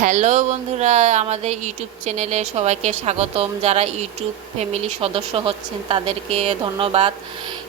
Hello বন্ধুরা, আমাদের YouTube চ্যানেলে সবাইকে স্বাগতম। যারা ইউটিউব ফ্যামিলি সদস্য হচ্ছেন তাদেরকে ধন্যবাদ।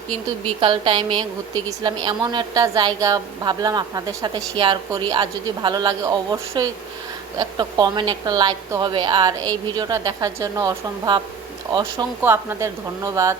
কিন্তু বিকাল টাইমে ঘুরতে গেছিলাম এমন একটা জায়গা, ভাবলাম আপনাদের সাথে শেয়ার করি। আর যদি ভালো লাগে অবশ্যই একটা কমেন্ট, একটা লাইক তো হবে। আর এই ভিডিওটা দেখার জন্য অসংখ্য আপনাদের ধন্যবাদ।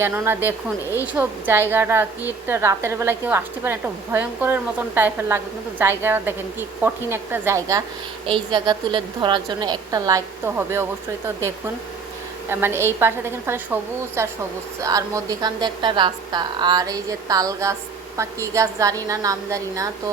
কেননা দেখুন, এইসব জায়গাটা কি একটা রাতের বেলা কেউ আসতে পারে, একটা ভয়ঙ্করের মতন টাইপের লাগবে, কিন্তু জায়গাটা দেখেন কি কঠিন একটা জায়গা। এই জায়গা তুলে ধরার জন্য একটা লাইক তো হবে অবশ্যই। তো দেখুন, মানে এই পাশে দেখেন খালি সবুজ আর সবুজ, আর মধ্যিখান দিয়ে একটা রাস্তা, আর এই যে তাল গাছ বা কী গাছ জানি না, নাম জানি না। তো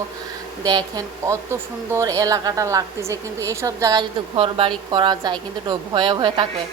দেখেন কত সুন্দর এলাকাটা লাগতেছে। কিন্তু এসব জায়গায় যদি ঘর বাড়ি করা যায়, কিন্তু একটু ভয়ে ভয়ে থাকবে,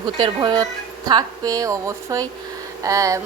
ভূতের ভয়ও থাকবে অবশ্যই।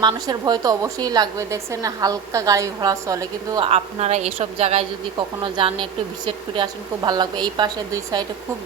মানুষের ভয় তো অবশ্যই লাগবে। দেখছেন হালকা গাড়ি ঘোড়া চলে, কিন্তু আপনারা এসব জায়গায় যদি কখনো যান, একটু ভিজিট করে আসেন, খুব ভালো লাগবে। এই পাশে দুই সাইডে খুব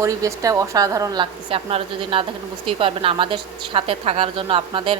পরিবেশটা অসাধারণ লাগতেছে। আপনারা যদি না দেখেন বুঝতেই পারবেন। আমাদের সাথে থাকার জন্য আপনাদের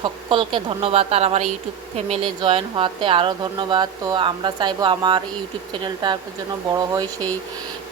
সকলকে ধন্যবাদ। আর আমার ইউটিউব ফ্যামিলি জয়েন হওয়াতে আরও ধন্যবাদ। তো আমরা চাইবো আমার ইউটিউব চ্যানেলটার জন্য বড় হয়, সেই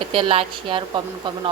এতে লাইক শেয়ার কমেন্ট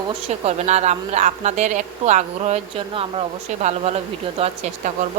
অবশ্যই করবেন। আর আমরা আপনাদের একটু আগ্রহের জন্য আমরা অবশ্যই ভালো ভালো ভিডিও দেওয়ার চেষ্টা করব।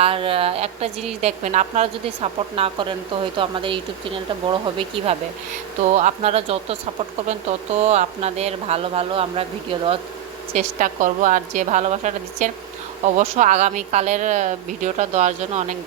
আর একটা জিনিস দেখবেন, আপনারা যদি সাপোর্ট না করেন তো হয়তো আমাদের ইউটিউব চ্যানেলটা বড় হবে কিভাবে। তো আপনারা যত সাপোর্ট করবেন তত আপনাদের ভালো ভালো আমরা ভিডিও দেওয়ার চেষ্টা করব। আর যে ভালোবাসাটা দিচ্ছেন, অবশ্য আগামীকালের ভিডিওটা দেওয়ার জন্য অনেক